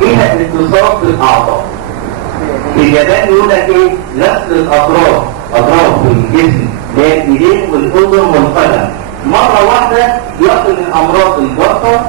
فيها اتصال في الاعضاء. في اليابان يقول لك ايه؟ لفظ الاطراف، اطراف الجسم اللي هي الايدين والاذن والقدم مره واحده يصل من امراض الجلطه،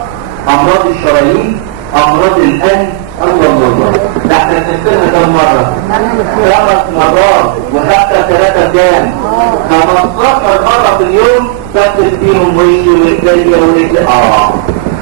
امراض الشرايين، امراض القلب. الله ده احنا بنغسلها كم مره؟ 5 مرات، وحتى 3 كام؟ 15 مره في اليوم تغسل فيهم وشي ورجلي ورجلي.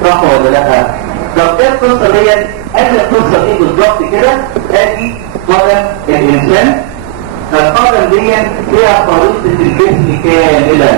صح ولا لا؟ طب ايه القصه ديت؟ ادي القصه دي بالظبط كده. ادي قدم الانسان. القدم دي فيها خريطه الجسم كاملا،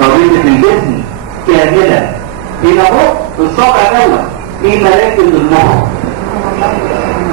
خريطه الجسم كاملا. هنا اهو في الصابع دوت في مراكز المخ،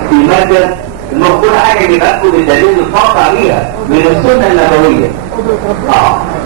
في مركز المخ. كل حاجه بيبقى لكم بالدليل الخاص عليها من السنه النبويه.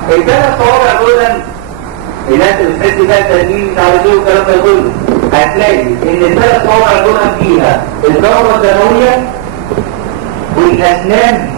الثلاث صوابع دول الناس اللي بتحس بقى التدليل بتاع الرجل والكلام ده كله، هتلاقي ان الثلاث صوابع دول فيها الدوره الدمويه والاسنان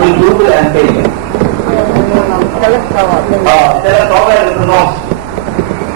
والجيوب الانفيه. 3 صوابع اللي في النص.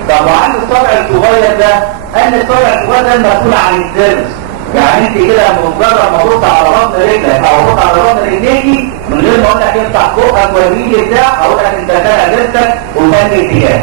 طب وعند الصابع الصغير ده، قال الصابع الصغير ده مسؤول عن الدرس. يعني انت كده مجرد ما تبص على راسنا رجلك او تبص على راسنا رجليكي من غير ما اقول لك افتح بقك وريلي بتاع، اقول لك انت تابع درسك وفني اتجاه.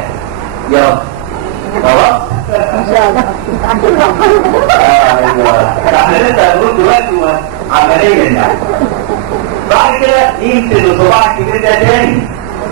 يلا خلاص؟ ان شاء الله. ايوه احنا لسه هنقول دلوقتي عمليا يعني. بعد كده يمسك الصباع الكبير ده تاني،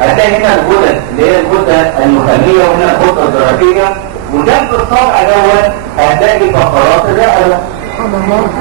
هتلاقي هنا الغدد اللي هي الغده النخاميه وهنا الغده الدرقيه، وجنب الصابع دوت هتلاقي فقرات الرقبه.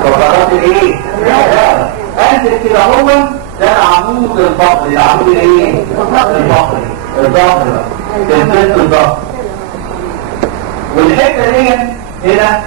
فقرات الايه؟ الرقبه. انزل كده هو ده العمود الفقري، العمود الايه؟ الفقري، الظهر بقى، سلسله الظهر. والحته دي هنا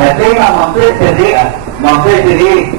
هتلاقيها منطقه الرئه، منطقه الايه؟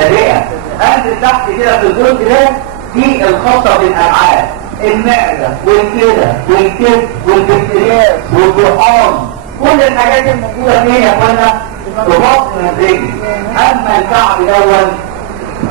الرئه. انزل تحت كده في الجزء ده دي الخاصه بالامعاء، المعده والكلى والكبد والبكتيريات والطحال، كل الحاجات الموجوده فين يا اخوانا؟ في بطن الرجل. اما الكعب الاول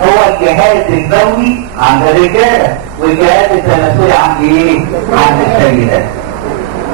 هو الجهاز البولي عند الرجاله، والجهاز التناسلي عند ايه؟ عند السيدات.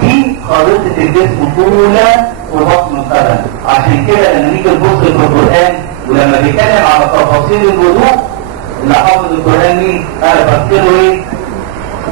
دي خريطه الجسم كلها في بطن القدم. عشان كده لما نيجي نبص في القران ولما بيتكلم على تفاصيل الوضوء، اللي حافظ القران مين؟ قال فاغسلوا ايه؟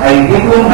ايديكم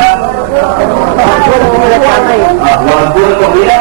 وارجلكم الى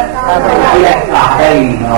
الكعبين.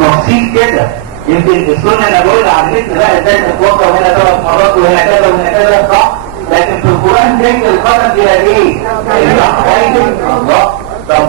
تفصيل كده. يمكن السنه النبويه علمتنا بقى ازاي تتوضا، وهنا 3 مرات وهنا كذا وهنا كذا، صح؟ لكن في القران ذكر القدم فيها ايه؟ الكعبين. الله. طب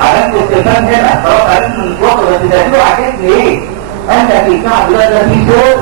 علامه الاستفهام هنا خلاص عرفنا ان الوضع، بس ده عجبني ايه؟ انت في الكعب ده فيه سر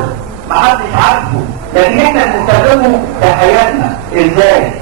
محدش عارفه، لكن احنا بنستخدمه في حياتنا. ازاي؟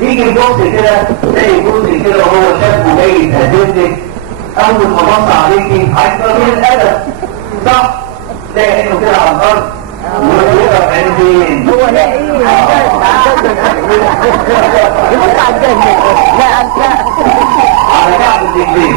نيجي نبص كده تلاقي جزء كده وهو شاب جاي يتهددك، اول ما بص عليكي عايز تغير الادب، صح؟ تلاقي عينه كده على الارض ويقف عين فين؟ هو لا ايه؟ يبص على الجنة. لا انت على كعب الرجلين،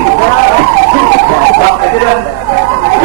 صح كده؟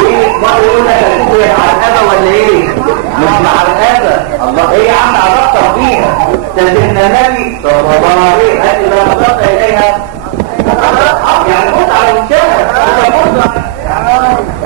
ايه مرة يقول لك انت مع الأذى ولا ايه؟ مش مع الأذى. الله ايه يا عم عرفتها فيها؟ تنزلنا النبي صلى الله عليه هل إذا نظرت إليها يعني بص على وشها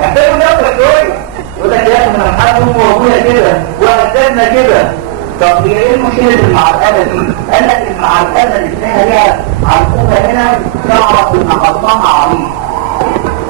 احتاجوا نفسك شوية. يقول لك يا اخي حد موجودة كده وأسدادنا كده. طب هي ايه المشكلة المعرقبة دي؟ قال لك المعرقبة اللي اسمها ليها عرقوبة هنا تعرف ان عظمها عريض.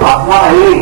عظمها ايه؟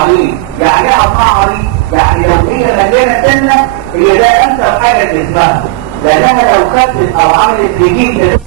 عريض. يعني ايه عظمها عريض؟ يعني لو هي مليانة سنة هي ده انسب حاجة لجسمها، لانها لو خدت او عملت رجيم كده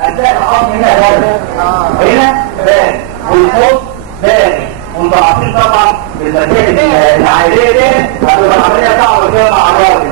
هتلاقي العظم هنا بارد، هنا بارد والفوق بارد، والضعفين طبعا بالمسائل العائلية دي هتبقى العملية صعبة كده مع الراجل.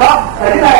طب خلينا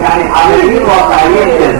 يعني عمليين واقعيين كده.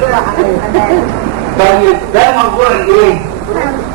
طيب ده موضوع الايه؟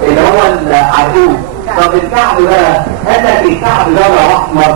اللي هو العدو. طب الكعب بقى قال لك الكعب ده احمر،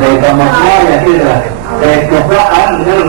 زي طماطمايه كده، زي التفاحه من غير